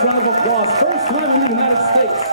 nice round of applause. First time in the United States.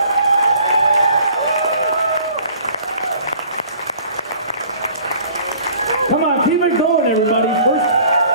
Come on, keep it going, everybody. First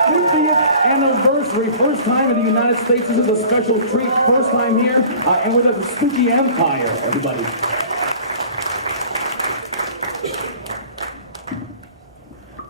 50th anniversary, first time in the United States. This is a special treat. First time here, and with a spooky empire, everybody.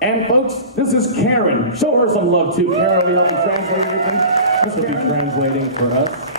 And folks, this is Karen. Show her some love too. Karen, will you help me translate everything? This will be translating for us.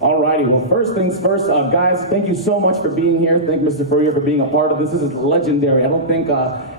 Alrighty, well, first things first, guys, thank you so much for being here. Thank Mr. Furuya for being a part of this. This is legendary. I don't think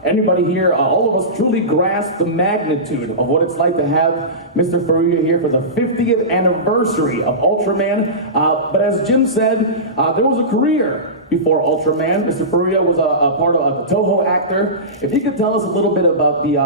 anybody here, all of us truly grasp the magnitude of what it's like to have Mr. Furuya here for the 50th anniversary of Ultraman. But as Jim said, there was a career before Ultraman. Mr. Furuya was a part of the Toho actor. If you could tell us a little bit about the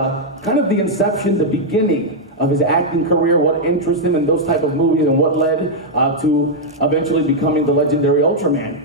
kind of the inception, the beginning of his acting career, what interested him in those type of movies, and what led to eventually becoming the legendary Ultraman.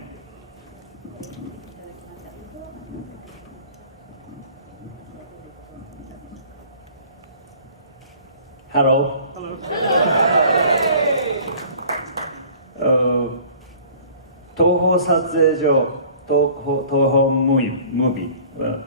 Hello. Hello. 東宝撮影所、東宝ムービーは、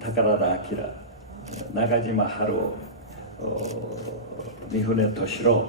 宝田明、中島春夫、三船敏郎、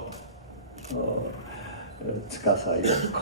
司陽子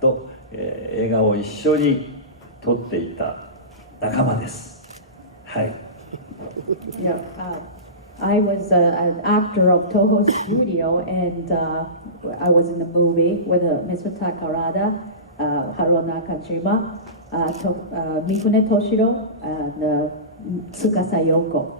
と、映画を一緒に撮っていた仲間です。はい。I was an actor of Toho Studio, and I was in the movie with Mr. Takarada, Haruo Nakajima, Mifune Toshiro, and Tsukasa Yoko,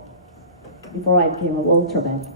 before I became an Ultraman.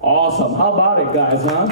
Awesome. How about it, guys, huh?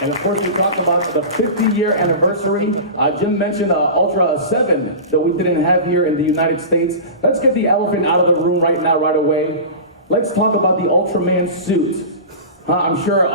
And of course, we talked about the 50-year anniversary. Jim mentioned Ultra 7 that we didn't have here in the United States. Let's get the elephant out of the room right now, right away. Let's talk about the Ultraman suit. I'm sure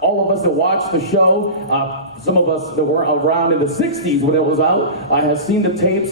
all of us that watched the show, some of us that were around in the 60s when it was out, have seen the tapes,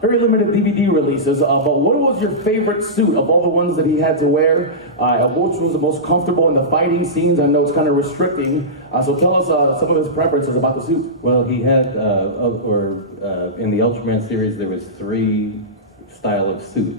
very limited DVD releases, but what was your favorite suit of all the ones that he had to wear? Which was the most comfortable in the fighting scenes? I know it's kind of restricting, so tell us some of his preferences about the suit. Well, he had, in the Ultraman series, there was 3 style of suit.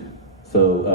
So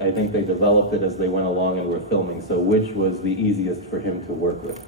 I think they developed it as they went along and were filming. So which was the easiest for him to work with?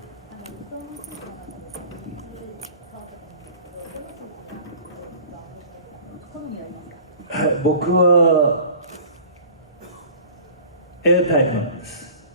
Aタイプなんです。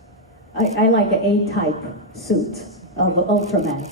I like an A-type suit of Ultraman.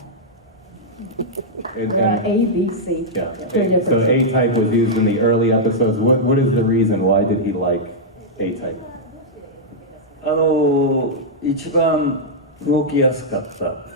There are A, B, C. Yeah. So A-type was used in the early episodes. What is the reason? Why did he like A-type? 一番動きやすかったっ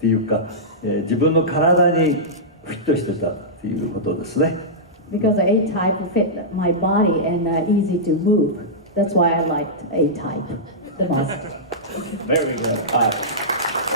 ていうか、自分の体にフィットしてたっていうことですね。Because A-type fit my body and easy to move. That's why I liked A-type the most. Very good.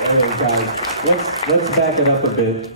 Anyway, guys, let's back it up a bit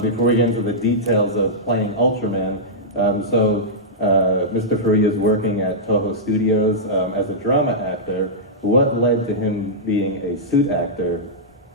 before we get into the details of playing Ultraman. Mr. Furuya is working at Toho Studios as a drama actor. What led to him being a suit actor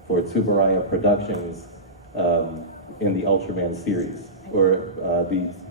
for Tsuburaya Productions in the Ultraman series? Or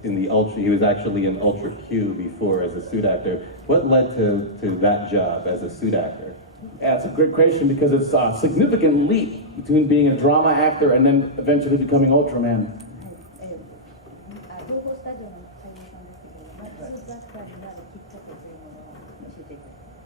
he was actually in Ultra Q before as a suit actor. What led to that job as a suit actor? Yeah, it's a great question because it's a significant leap between being a drama actor and then eventually becoming Ultraman.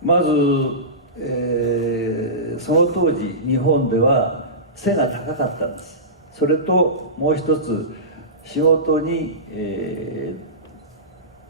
まず、その当時日本では背が高かったんです。それともう一つ仕事に、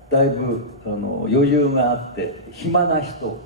だいぶ余裕があって暇な人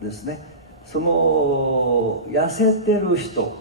ですね。その痩せてる人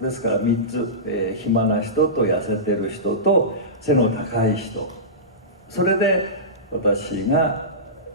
ですから3つ、暇な人と痩せてる人と背の高い人、それで私が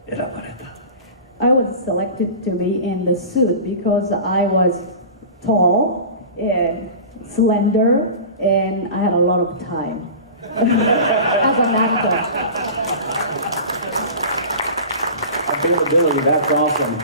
選ばれた。I was selected to be in the suit because I was tall and slender and I had a lot of time as an actor. availability. That's awesome.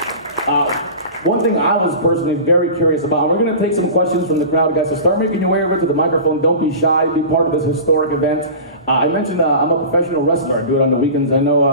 One thing I was personally very curious about, and we're going to take some questions from the crowd, guys, so start making your way over to the microphone. Don't be shy. Be part of this historic event. I mentioned I'm a professional wrestler. I do it on the weekends. I know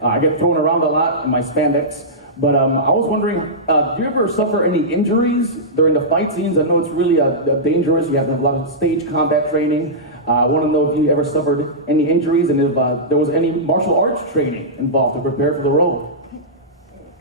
I get thrown around a lot in my spandex. But I was wondering, do you ever suffer any injuries during the fight scenes? I know it's really dangerous. You have to have a lot of stage combat training. I want to know if you ever suffered any injuries and if there was any martial arts training involved to prepare for the role.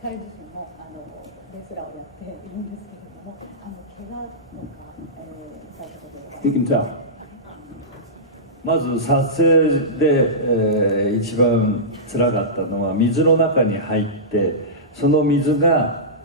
彼自身もレスラーをやっているんですけれども、怪我とか、されたことが。You can tell. まず撮影で、一番辛かったのは水の中に入ってその水が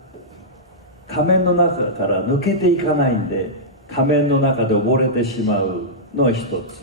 仮面の中から抜けていかないんで仮面の中で溺れてしまうのが一つ、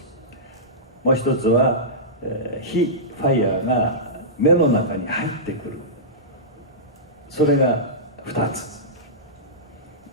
もう一つは、火ファイヤーが目の中に入ってくる、それが二つ。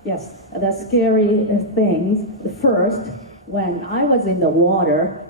Yes, the scary things. First, when I was in the water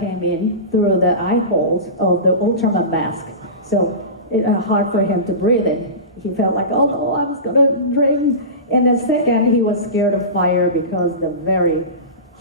came in through the eye holes of the Ultraman mask. So it's hard for him to breathe in. He felt like, oh no, I was gonna drain. And then second, he was scared of fire because the very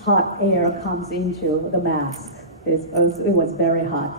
hot air comes into the mask. It was very hot.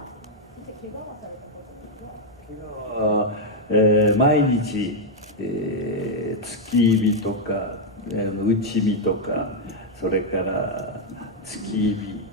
毎日、突き指とか、内身とか、それから突き指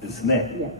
ですね、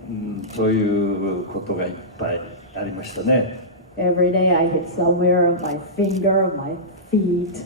そういうことがいっぱいありましたね。Every day I hit somewhere, my finger, my feet,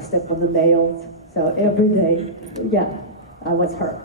step on the nails. So every day, yeah, I was hurt.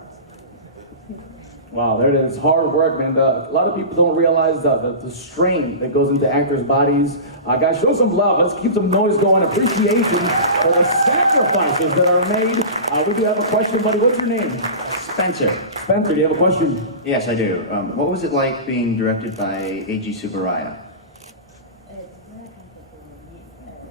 Wow, there it is. Hard work, man. A lot of people don't realize the strain that goes into actors' bodies. Guys, show some love. Let's keep some noise going. Appreciation for the sacrifices that are made. We do have a question, buddy. What's your name? Spencer. Spencer, do you have a question? Yes, I do. What was it like being directed by A.G. Tsuburaya?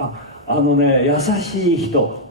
Ah, 優しい人。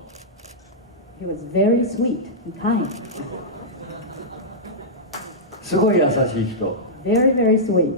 He was very sweet and kind. すごい優しい人。 Very, very sweet.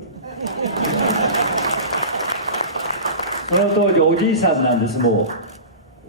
その当時おじいさんなんです、も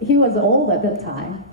う。 He was old at that time.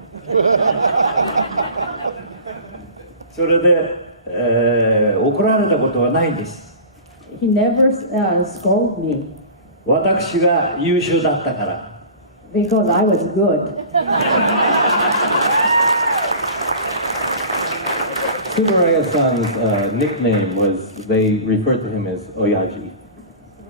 それで、怒られたことはないんです。 He never scolded me 私が優秀だったから。 because I was good. Tsuburaya-san's nickname was, they referred to him as Oyaji,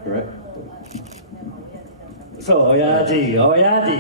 correct? そう、親父、親父、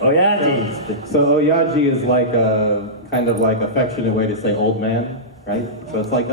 親父って。 So Oyaji is like a kind of like affectionate way to say old man, right? So it's like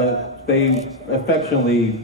they affectionately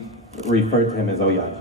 refer to him as Oyaji.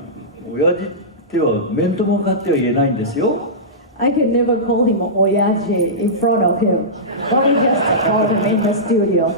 親父っては面と向かっては言えないんですよ。 I could never call him Oyaji in front of him, but we just called him in the studio.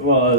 まあ、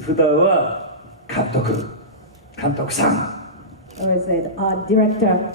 普段は監督、監督さん。 So I said, Director-san,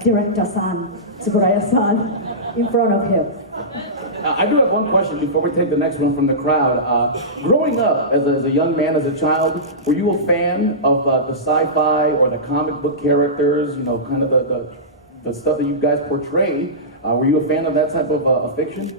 Tsuburaya-san, in front of him. I do have one question before we take the next one from the crowd. Growing up as a young man, as a child, were you a fan of the sci-fi or the comic book characters, kind of the stuff that you guys portray? Were you a fan of that type of fiction?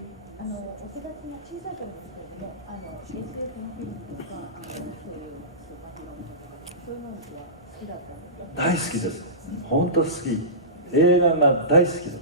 大好きです。本当好き。映画が大好きです。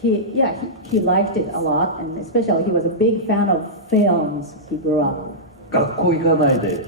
He liked it a lot, and especially he was a big fan of films. He grew up. 学校行かないで、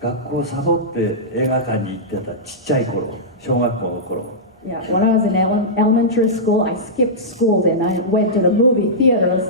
学校サボって映画館に行ってたちっちゃい頃、小学校の頃。 Yeah, when I was in elementary school, I skipped school and I went to the movie theaters.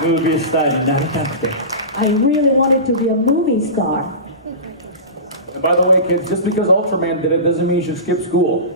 ムービースターになりたくて。 I really wanted to be a movie star. And by the way, kids, just because Ultraman did it doesn't mean you should skip school.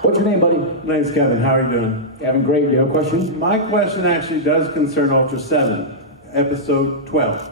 What's your name, buddy? My name's Kevin. How are you doing? Kevin, great. Do you have a question? My question actually does concern Ultra 7, episode 12.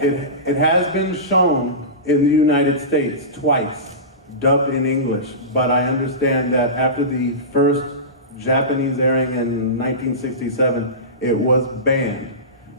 It has been shown in the United States twice, dubbed in English, but I understand that after the first Japanese airing in 1967, it was banned.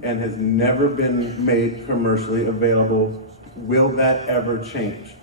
and has never been made commercially available. Will that ever change?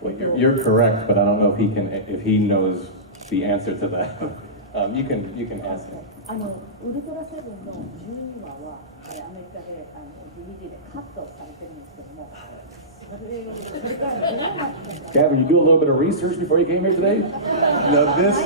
Well, you're correct, but I don't know if he knows the answer to that. You can ask him. ウルトラセブンの12話は、アメリカでDVD でカットされてるんですけども、それからどうなってるんですか？ Gavin, you do a little bit of research before you came here today? No, this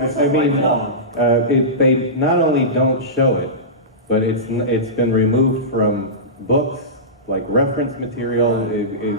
I is mean, long. they not only don't show it, but it's been removed from books, like reference material.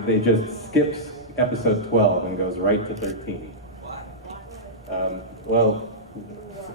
They just skips episode 12 and goes right to 13. Well,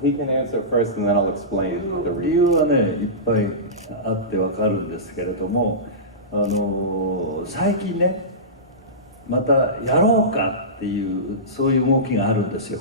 he can answer first and then I'll explain the 理 reason. 由はねいっぱいあってわかるんですけれども、最近ねまたやろうかっていうそういう動きがあるんですよ。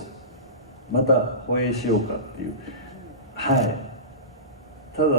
また放映しようかっていう。はい。ただ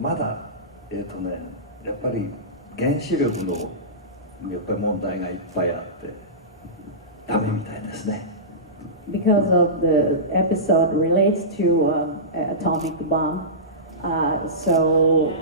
まだやっぱり原子力のやっぱり問題がいっぱいあってダメみたいですね。Because of the episode relates to atomic bomb, so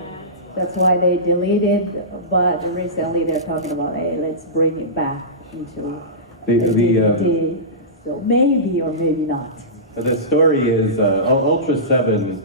that's why they deleted. But recently they're talking about, hey, let's bring it back into DVD. So maybe or maybe not. The story is Ultra 7,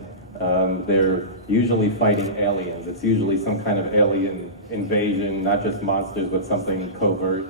they're usually fighting aliens. It's usually some kind of alien invasion, not just monsters, but something covert.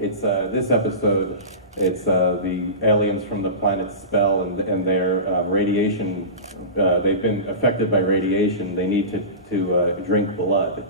It's this episode, it's the aliens from the planet Spell and their radiation, they've been affected by radiation. They need to drink blood.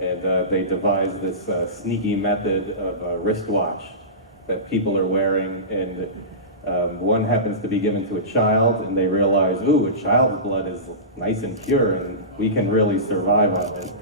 And they devised this sneaky method of a wristwatch that people are wearing. And one happens to be given to a child, and they realize, ooh, a child's blood is nice and pure, and we can really survive on it.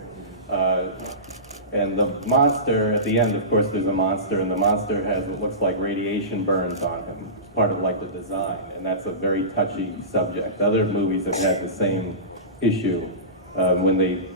And the monster, at the end, of course, there's a monster, and the monster has what looks like radiation burns on him. It's part of like the design, and that's a very touchy subject. Other movies have had the same issue when they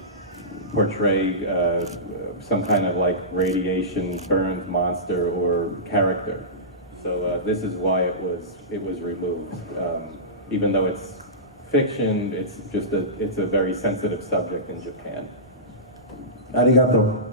portray some kind of like radiation burned monster or character. So this is why it was removed. Even though it's fiction, it's a very sensitive subject in Japan. Arigato.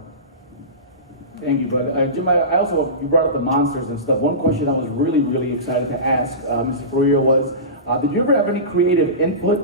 Thank you, but Jim, I also, you brought up the monsters and stuff. One question I was really excited to ask Mr. Furuya was, did you ever have any creative input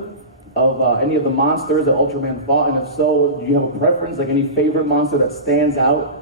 of any of the monsters that Ultraman fought? And if so, do you have a preference, like any favorite monster that stands out?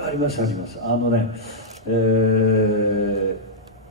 ありますあります。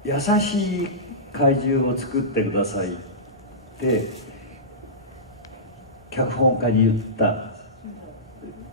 優しい怪獣を作ってくださいって脚本家に言ったんです。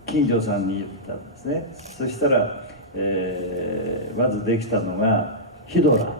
金城さんに言ったんですね。そしたら、まずできたのがヒドラ、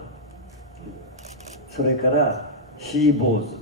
それからシーボーズ、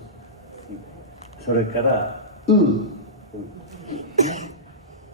それからウー、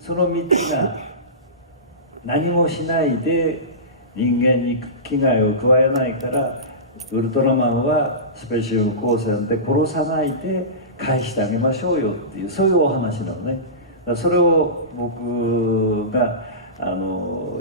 その3つが何もしないで人間に危害を加えないからウルトラマンはスペシウム光線で殺さないで返してあげましょうよっていうそういうお話なのね。それを僕が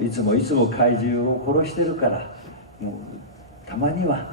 いつも怪獣を殺してるからもうたまには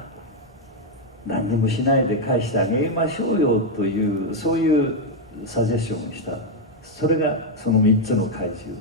何にもしないで返してあげましょうよというそういうサジェッションをした。それがその3つの怪獣。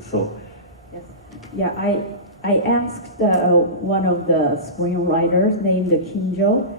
そう。Yeah, I asked one of the screenwriters named Kinjo,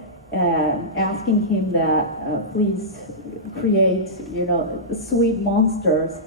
asking him that please create, sweet monsters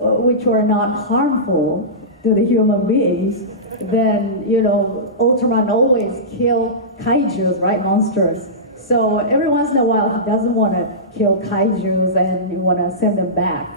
which were not harmful to the human beings. Then, Ultraman always kill kaijus, right, monsters. So every once in a while, he doesn't want to kill kaijus and he want to send them back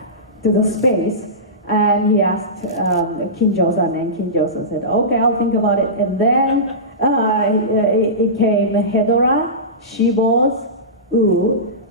to the space. And he asked Kinjo-san, and Kinjo-san said, okay, I'll think about it. And then it came Hedora, Shibos,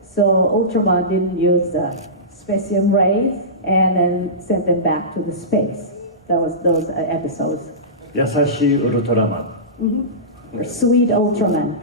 so Ultraman didn't use the specium rays and then sent them back to the space. That was those episodes. 優しいウルトラマン。Or Sweet Ultraman.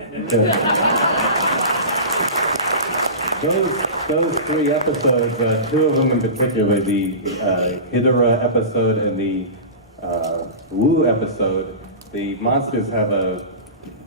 Those those three episodes, two of them in particular, the Hidara episode and the Wu episode, the monsters have a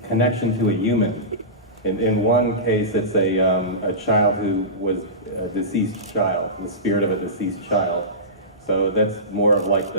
connection to a human. In one case, it's a child who was a deceased child, the spirit of a deceased child. So that's more of like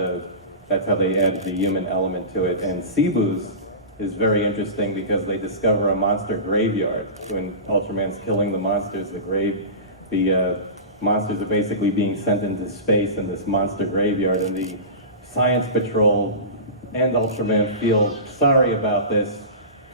that's how they add the human element to it. And Cebu's is very interesting because they discover a monster graveyard. When Ultraman's killing the monsters, the monsters are basically being sent into space in this monster graveyard, and the Science Patrol and Ultraman feel sorry about this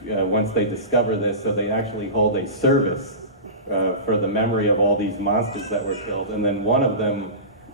once they discover this, so they actually hold a service for the memory of all these monsters that were killed. And then one of them,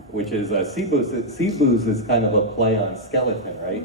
which is Cebu's is kind of a play on skeleton, right?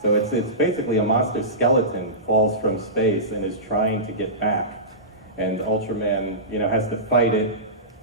So it's basically a monster skeleton falls from space and is trying to get back. And Ultraman, has to fight it,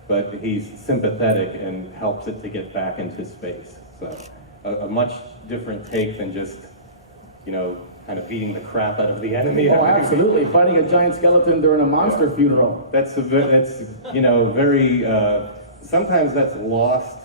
but he's sympathetic and helps it to get back into space. So a much different take than just, kind of beating the crap out of the enemy. Oh, absolutely. Fighting a giant skeleton during a monster funeral. That's very, sometimes that's lost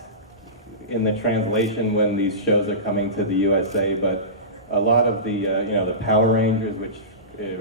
in the translation when these shows are coming to the USA, but a lot of the, the Power Rangers, which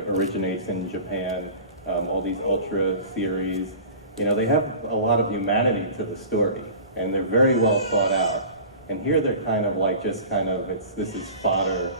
originates in Japan, all these Ultra series, they have a lot of humanity to the story, and they're very well thought out. And here they're kind of like this is fodder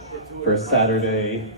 for Saturday,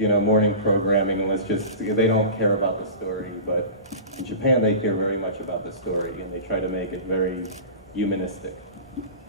morning programming, and they don't care about the story. But in Japan, they care very much about the story, and they try to make it very humanistic.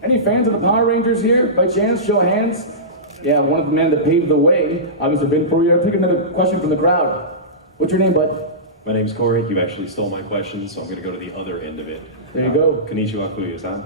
Any fans of the Power Rangers here, by chance? Show of hands. Yeah, one of the men that paved the way, Mr. Ben Furuya. I'll take another question from the crowd. What's your name, bud? My name's Corey. You actually stole my question, so I'm going to go to the other end of it. There you go. Konnichiwa, Furuya-san.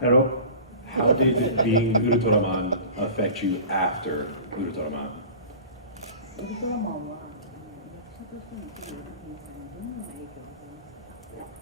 Hello. How did being Ultraman affect you after Ultraman? ウルトラマンは役者としての人生にどんな影響を与えまし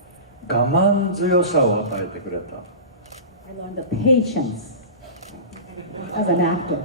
たか？我慢強さを与えてくれた。 I learned the patience as an actor.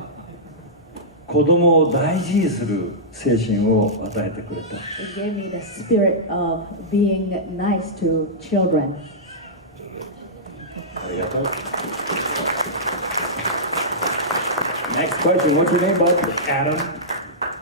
子供を大事にする精神を与えてくれた。 It gave me the spirit of being nice to children. Next question. What's your name, bud? Adam,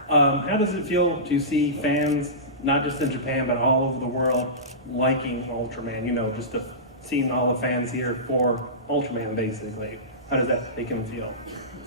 how does it feel to see fans, not just in Japan, but all over the world, liking Ultraman? Just seeing all the fans here for Ultraman, basically. How does that make them feel?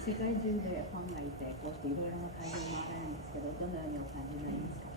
世界中でファンがいて、こうしていろいろな会場もあるんですけど、どのようにお感じになりますか？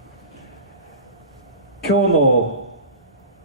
今日の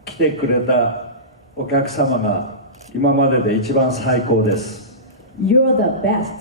来てくれたお客様が今までで一番最高です。 You're the best.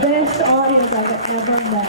Best audience I've ever met.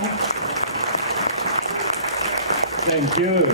Thank you.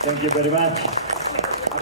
Thank you very much.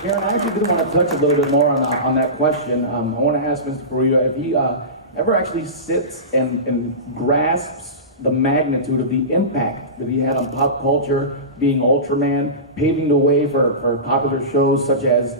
Karen, I actually did want to touch a little bit more on that question. I want to ask Mr. Furuya if he ever actually sits and grasps the magnitude of the impact that he had on pop culture, being Ultraman, paving the way for popular shows such as,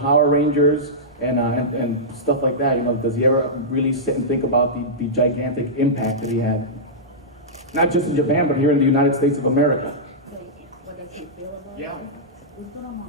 Power Rangers and stuff like that. Does he ever really sit and think about the gigantic impact that he had? Not just in Japan, but here in the United States of America. What does he feel about Yeah. it? ウルトラマンが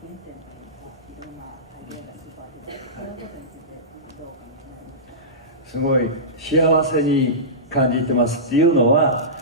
原点というか、いろんなアイデアがスーパーで、そのことについてどうお考えになりますか？すごい幸せに感じてますっていうのは、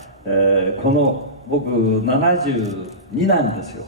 この僕72なんですよ。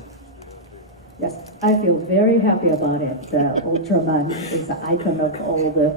Yes, I feel very happy about it. Ultraman is the icon of all the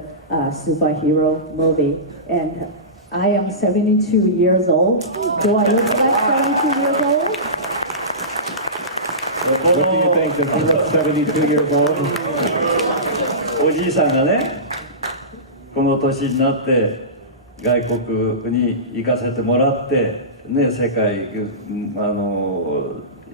superhero movie, and I am 72 years old. Do I look like 72 years old? What do you think? Does he look 72 years old? おじいさんがね、この年になって外国に行かせてもらって、ね、世界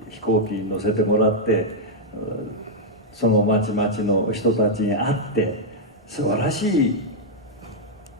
飛行機に乗せてもらって、その町々の人たちに会って素晴らしい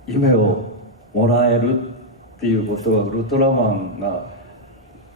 夢をもらえるっていうことはウルトラマンが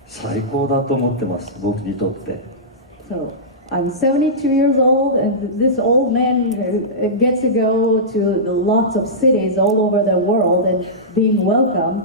最高だと思ってます、僕にとって。 So I'm 72 years old, and this old man gets to go to lots of cities all over the world and being welcome.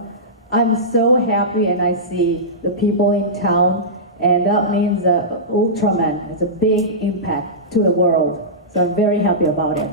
I'm so happy, and I see the people in town And that means Ultraman has a big impact to the world. So I'm very happy about it.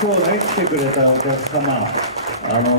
今日ね来てくれたお客様、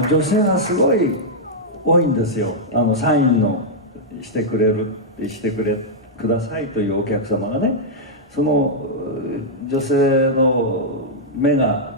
女性がすごい多いんですよ。サインのしてくださいというお客様がね、その女性の目が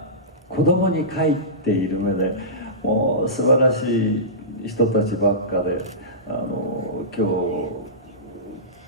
子供に帰っている目で、もう素晴らしい人たちばっかで、今日こ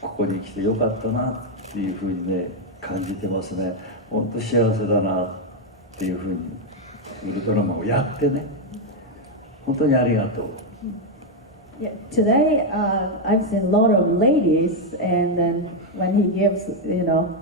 こに来てよかったなっていうふうにね感じてますね。本当幸せだなっていうふうにウルトラマンをやってね、本当にありがとう。Yeah, today I've seen a lot of ladies, and then when he gives,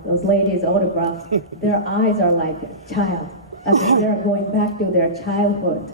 those ladies autographs, their eyes are like a child, as if they're going back to their childhood.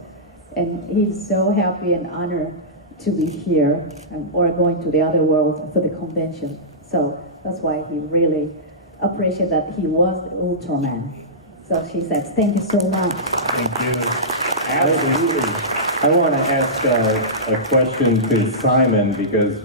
And he's so happy and honored to be here, or going to the other world for the convention. So that's why he really appreciates that he was the Ultraman. So she says, thank you so much. Thank you. Absolutely. I want to ask a question to Simon because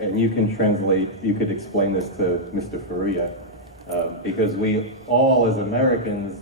and you can translate, you could explain this to Mr. Furuya, because we all as Americans,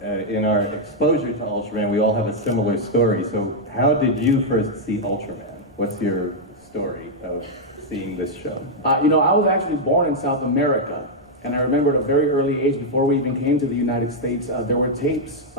in our exposure to Ultraman, we all have a similar story. So how did you first see Ultraman? What's your story of seeing this show? I was actually born in South America, and I remember at a very early age, before we even came to the United States, there were tapes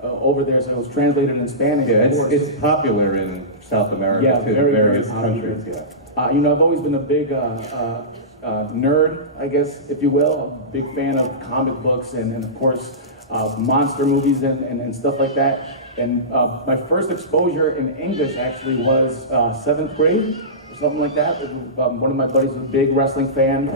over there, so it was translated in Spanish. Yeah, it's popular in South America too, very, various very countries. Yeah. I've always been a big nerd, I guess, if you will, a big fan of comic books and of course, monster movies and stuff like that. And my first exposure in English actually was 7th grade or something like that. One of my buddies was a big wrestling fan,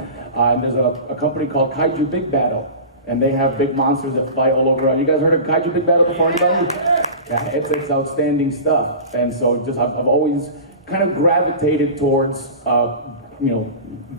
and there's a company called Kaiju Big Battle, and they have big monsters that fight all over. You guys heard of Kaiju Big Battle before, anybody? Yeah, it's outstanding stuff. And so I've always kind of gravitated towards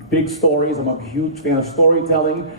big stories. I'm a huge fan of storytelling.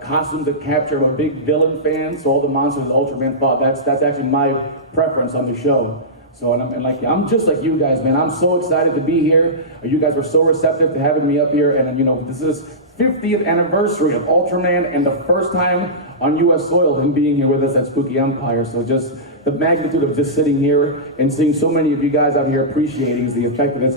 Costumes that capture. I'm a big villain fan, so all the monsters of Ultraman thought that's actually my preference on the show. So I'm just like you guys, man. I'm so excited to be here. You guys were so receptive to having me up here, and this is 50th anniversary of Ultraman and the first time on U.S. soil him being here with us at Spooky Empire. So just the magnitude of just sitting here and seeing so many of you guys out here appreciating is the effect that it's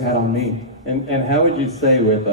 had on me. And how would you say with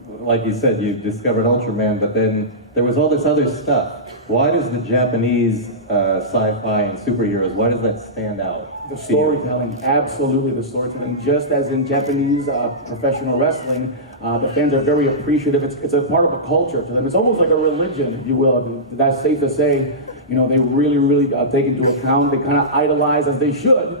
like you said, you discovered Ultraman, but then there was all this other stuff. Why does the Japanese sci-fi and superheroes, why does that stand out? The storytelling, absolutely the storytelling. Just as in Japanese professional wrestling, the fans are very appreciative. It's a part of a culture to them. It's almost like a religion, if you will. That's safe to say. They really, really take into account. They kind of idolize, as they should.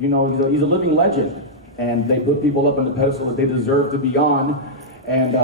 He's a living legend. And they put people up on the pedestal that they deserve to be on. And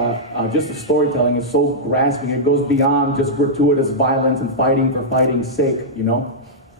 just the storytelling is so grasping. It goes beyond just gratuitous violence and fighting for fighting's sake,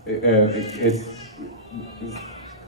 It's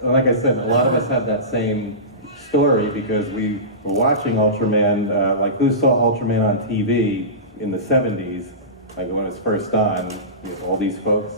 like I said, a lot of us have that same story because we were watching Ultraman, like who saw Ultraman on TV in the 70s, like when it was first on, all these folks.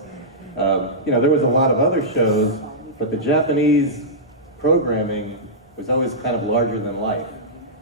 There was a lot of other shows, but the Japanese programming was always kind of larger than life.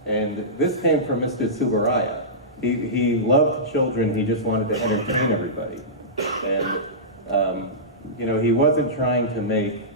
And this came from Mr. Tsuburaya. He loved children, he just wanted to entertain everybody. And, he wasn't trying to make,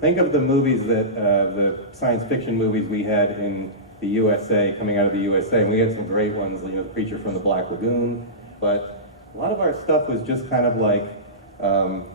think of the movies that, the science fiction movies we had in the USA, coming out of the USA, and we had some great ones, The Creature from the Black Lagoon, but a lot of our stuff was just kind of like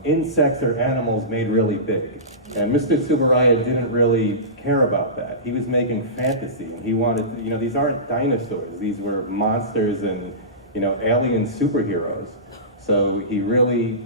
insects or animals made really big. And Mr. Tsuburaya didn't really care about that. He was making fantasy. He wanted, these aren't dinosaurs. These were monsters and, alien superheroes. So he really,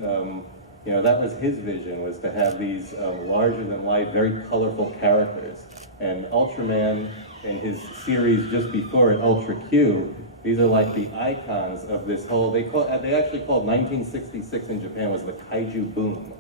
that was his vision, was to have these larger-than-life, very colorful characters. And Ultraman and his series just before it, Ultra Q, these are like the icons of this whole, they actually called 1966 in Japan was the kaiju boom.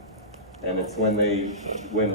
And it's when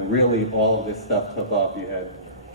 really all of this stuff took off. You had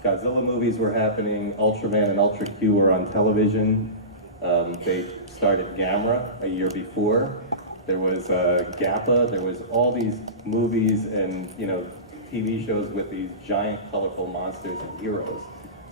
Godzilla movies were happening, Ultraman and Ultra Q were on television. They started Gamera a year before. There was Gappa, there was all these movies and, TV shows with these giant, colorful monsters and heroes.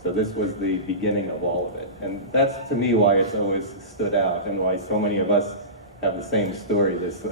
So this was the beginning of all of it. And that's, to me, why it's always stood out and why so many of us have the same story. This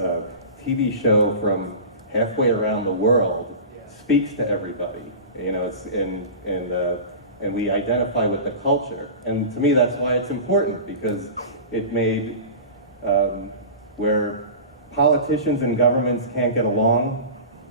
TV show from halfway around the world speaks to everybody. You know, and we identify with the culture. And to me, that's why it's important, because it made where politicians and governments can't get along,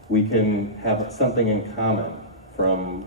we can have something in common from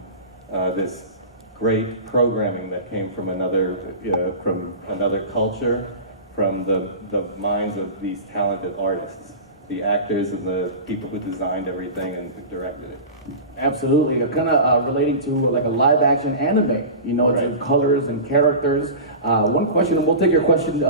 this great programming that came from another culture, from the minds of these talented artists, the actors and the people who designed everything and who directed it. Absolutely, kind of relating to like a live action anime, you know, it's in colors and characters. One question, and we'll take your question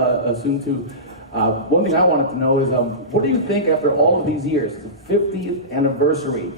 soon too. One thing I wanted to know is, what do you think after all of these years, the 50th anniversary,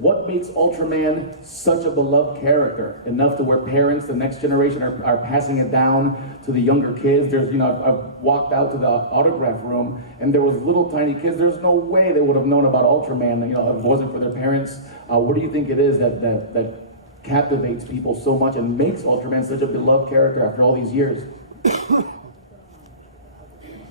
what makes Ultraman such a beloved character, enough to where parents, the next generation are passing it down to the younger kids? There's, you know, I've walked out to the autograph room and there was little tiny kids. There's no way they would have known about Ultraman, you know, if it wasn't for their parents. What do you think it is that captivates people so much and makes Ultraman such a beloved character after all these years?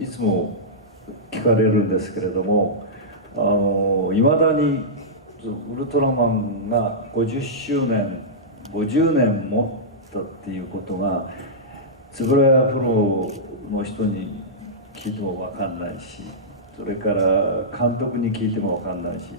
いつも聞かれるんですけれども、いまだにウルトラマンが50周年50年もったっていうことが円谷プロの人に聞いても分かんないし、それから監督に聞いても分かんないし、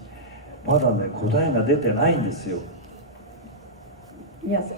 まだね答えが出てないんですよ。 Yes,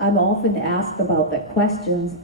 I'm often asked about that questions.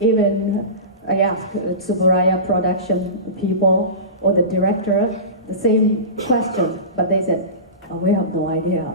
Even I ask Tsuburaya production people or the director the same question, but they said, oh, we have no idea.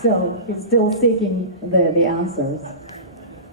So he's still seeking the answers.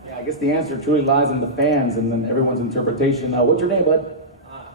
Yeah, I guess the answer truly lies in the fans and then everyone's interpretation. What's your name, bud?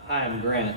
Hi, I'm Grant.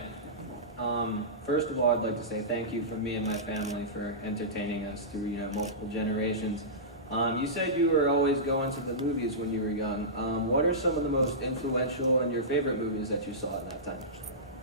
First of all, I'd like to say thank you from me and my family for entertaining us through, you know, multiple generations. You said you were always going to the movies when you were young. What are some of the most influential and your favorite movies that you saw at that time?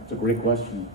That's a great question.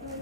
When I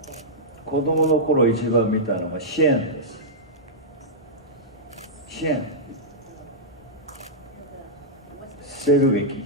was a 子供の頃一番見たのがシェーンです。シェーン。西部劇。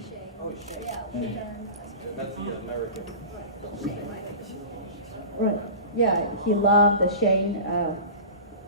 Right. Yeah, he loved the Shane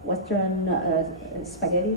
Western spaghetti.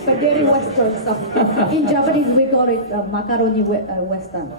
Spaghetti Western stuff. In Japanese, we call it macaroni Western.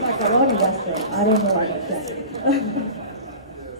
Macaroni Western. I don't know what it is.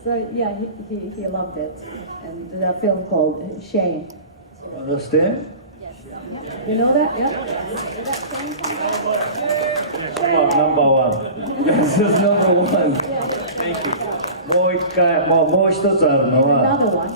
So yeah, he loved it, and the film called Shane. Understand? You know that? Yeah. Number one. This is number one. Thank you. もう一回、もう一つあるの Another は、 one.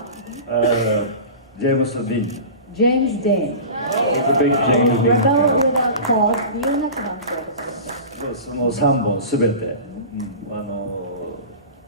ジェームス・ディーン。 James Dean. It's a big James Dean. Rebel Without Cause. 理由なく反抗。その3本すべて、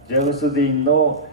ジェームス・ディーンの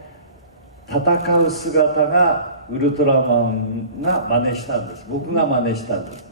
戦う姿がウルトラマンが真似したんです。僕が真似したんです。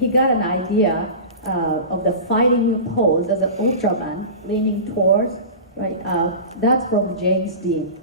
He got an idea of the fighting pose as an Ultraman leaning towards, right? That's from James Dean.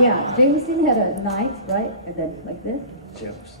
Yeah, James Dean had a knife, right? And then like this. ジェームス。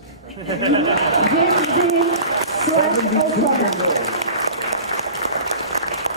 James Dean slash Ultraman.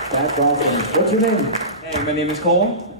That's awesome. What's your name? Hey, my name is Cole.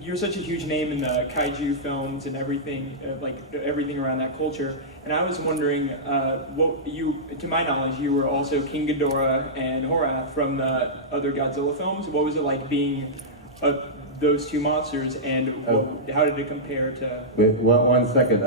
You're such a huge name in the kaiju films and everything, like everything around that culture. And I was wondering, to my knowledge, you were also King Ghidorah and Horath from the other Godzilla films. What was it like being those two monsters, and how did it compare to? Wait, one second.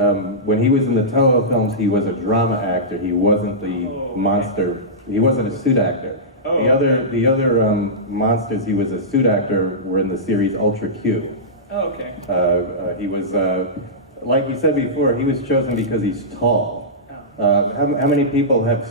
When he was in the Toho films, he was a drama actor. He wasn't the monster. He wasn't a suit actor. Oh, The other monsters he was a suit actor were in the series Ultra Q. Oh, okay. He was, like you said before, he was chosen because he's tall. How many people have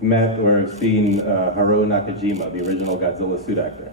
met or have seen Haruo Nakajima, the original Godzilla suit actor?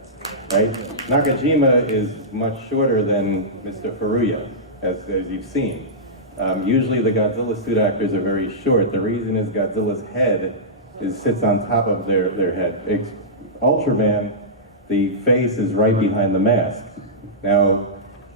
Right? Nakajima is much shorter than Mr. Furuya, as you've seen. Usually the Godzilla suit actors are very short. The reason is Godzilla's head sits on top of their head. Ultraman, the face is right behind the mask. Now,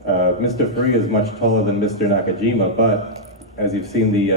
Mr. Furuya is much taller than Mr. Nakajima, but as you've seen the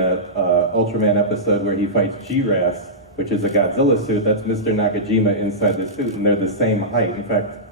Ultraman episode where he fights G-Ras, which is a Godzilla suit, that's Mr. Nakajima inside the suit, and they're the same height. In fact,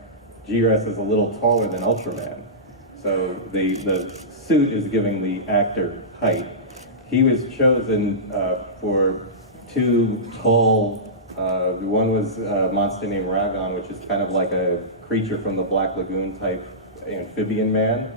G-Ras is a little taller than Ultraman. So the suit is giving the actor height. He was chosen for two tall, one was a monster named Ragon, which is kind of like a creature from the Black Lagoon type amphibian man.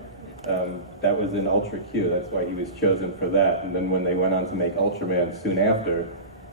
That was in Ultra Q, that's why he was chosen for that. And then when they went on to make Ultraman soon after,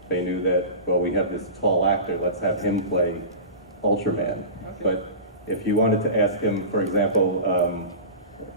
they knew that, well, we have this tall actor, let's have him play Ultraman. Okay. But if you wanted to ask him, for example,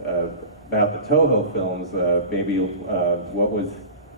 about the Toho films, maybe what was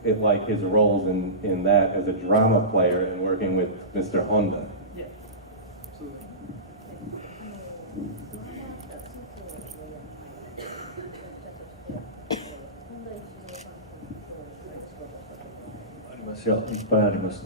it like his roles in that as a drama player and working with Mr. Honda? Yeah, absolutely. ありますよ、いっぱいあります。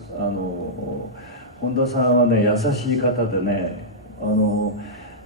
本田さんはね、優しい方でね、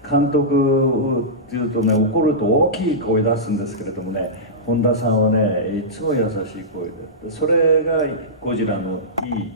監督っていうとね、怒ると大きい声出すんですけれどもね、本田さんはね、いつも優しい声で、それがゴジラのいい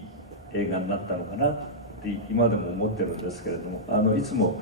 映画になったのかなって今でも思ってるんですけれども、いつも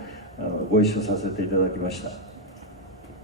ご一緒させていただきました。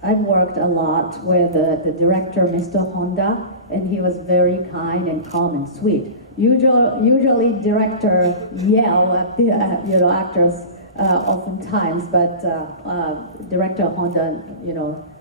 I've worked a lot with the director, Mr. Honda, and he was very kind and calm and sweet. Usually director yell at the actors oftentimes, but director Honda,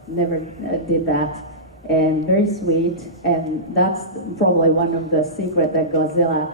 never did that. And very sweet, and that's probably one of the secret that Godzilla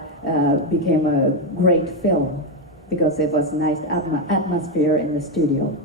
became a great film, because it was nice atmosphere in the studio.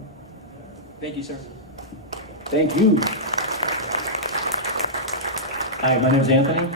Thank you, sir. Thank you. Hi, my name is Anthony.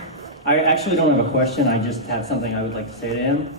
I actually don't have a question, I just have something I would like to say to him.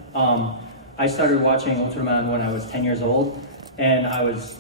I started watching Ultraman when I was 10 years old, and I was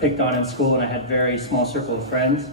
picked on in school, and I had a very small circle of friends,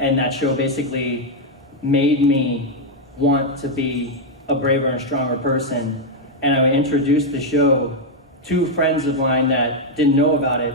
and that show basically made me want to be a braver and stronger person, and I introduced the show to friends of mine that didn't know about it.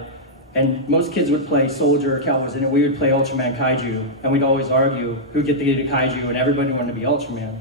And most kids would play soldier or cowboys, and we would play Ultraman Kaiju, and we'd always argue who'd get to get a Kaiju, and everybody wanted to be Ultraman.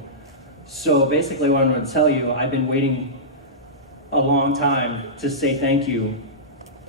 So basically what I wanted to tell you, I've been waiting a long time to say thank you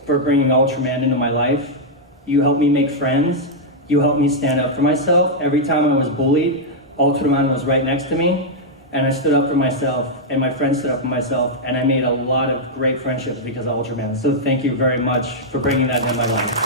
for bringing Ultraman into my life. You helped me make friends, you helped me stand up for myself. Every time I was bullied, Ultraman was right next to me, and I stood up for myself, and my friends stood up for myself, and I made a lot of great friendships because of Ultraman. So thank you very much for bringing that into my life.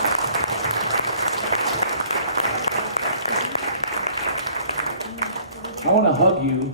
I want to hug you.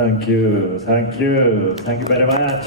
Thank you very much.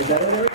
Is that it, Eric?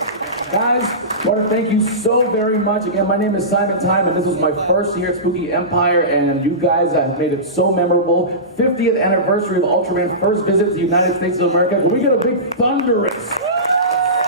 Guys, I want to thank you so very much. Again, my name is Simon Time, and this was my first year at Spooky Empire, and you guys have made it so memorable. 50th anniversary of Ultraman's first visit to the United States of America. Can we get a big thunderous?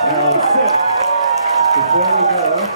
Now, before we go,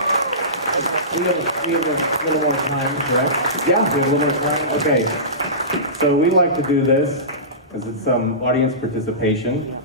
we have a little more time, correct? Yeah. We have a little more time? Okay, so we like to do this, as it's some audience participation.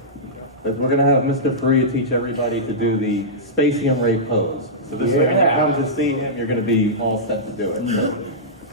But we're going to have Mr. Furuya teach everybody to do the Spacium Ray pose. So this way, when you come to see him, you're going to be all set to do it.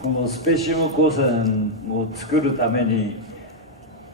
このスペシウム光線を作るために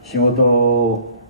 仕事を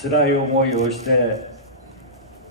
辛い思いをして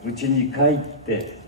家に帰って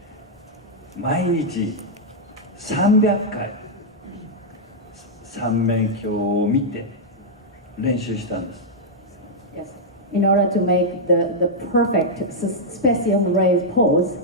毎日300回三面鏡を見て練習したんです。Yes. in order to make the perfect specium raise pose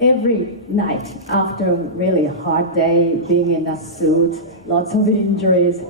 every night after a really hard day, being in a suit, lots of injuries.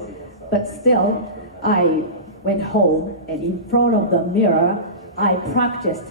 But still, I went home and in front of the mirror, I practiced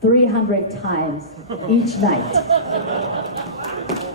300 times each night.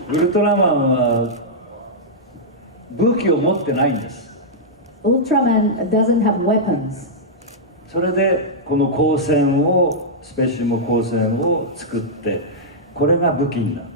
ウルトラマンは武器を持ってないんです。 Ultraman doesn't have weapons. それでこの光線をスペシウム光線を作ってこれが武器になる。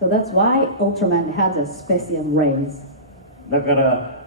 So that's why Ultraman has a specium rays. だから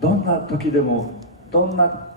どんな時でもどんな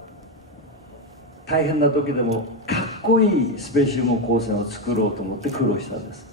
大変な時でもかっこいいスペシウム光線を作ろうと思って苦労したんです。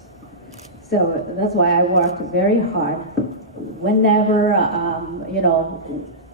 So that's why I worked very hard. Whenever,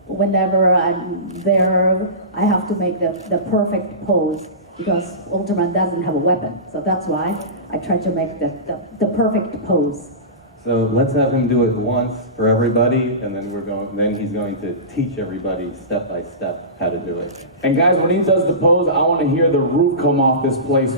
whenever I'm there, I have to make the perfect pose because Ultraman doesn't have a weapon. So that's why I try to make the perfect pose. So let's have him do it once for everybody, and then then he's going to teach everybody step by step how to do it. And guys, when he does the pose, I want to hear the roof come off this place.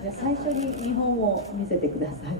最初に日本を見せてください。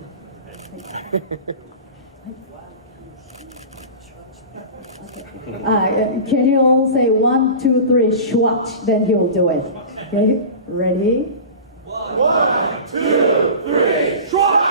Can you all say 1, 2, 3, swatch? Then he'll do it. Okay, ready? 1, 2, 3, swatch!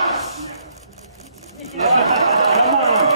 Come on.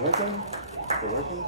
Working? Is it working?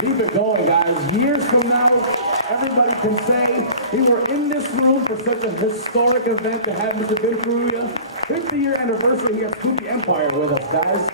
Keep it going, guys. Years from now, everybody can say we were in this room for such a historic event to have Mr. Ben Furuya 50-year anniversary here at Spooky Empire with us, guys.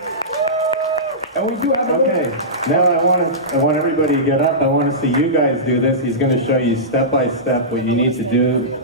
And we do have Okay, now I want everybody to get up. I want to see you guys do this. He's going to show you step by step what you need to do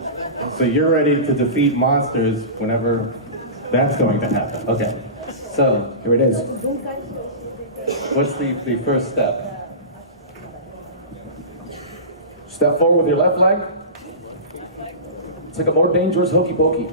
so you're ready to defeat monsters whenever that's going to happen. Okay, so Here it is. what's the first step? Step forward with your left leg. It's like a more dangerous hokey pokey.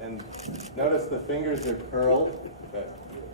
And notice the fingers are curled. Okay.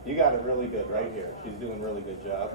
You got it really good right here. She's doing a really good job.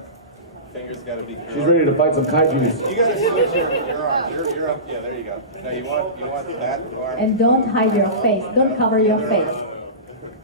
Fingers got to be curled. She's ready to fight some kaijus. You got to switch your arms. You're up. Yeah, there you go. Now you want that arm. And don't hide your face. Don't cover your face.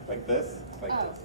Like this? Like this?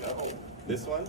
No. This one?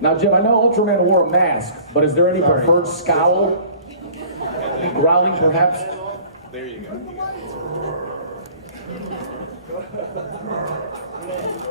Now, Jim, I know Ultraman wore a mask, but is there any preferred scowl? Growling, perhaps? There you go. You got it.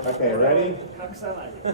Okay, ready?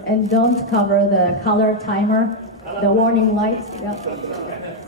And don't cover the color timer, the warning lights. Yep.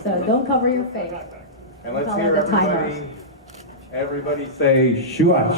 So don't cover your face. And let's Follow hear the timers. everybody say shuash.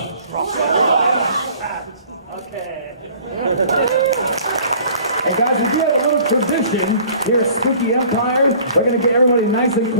And guys, we do have a little tradition here at Spooky Empire. We're going to get everybody nice and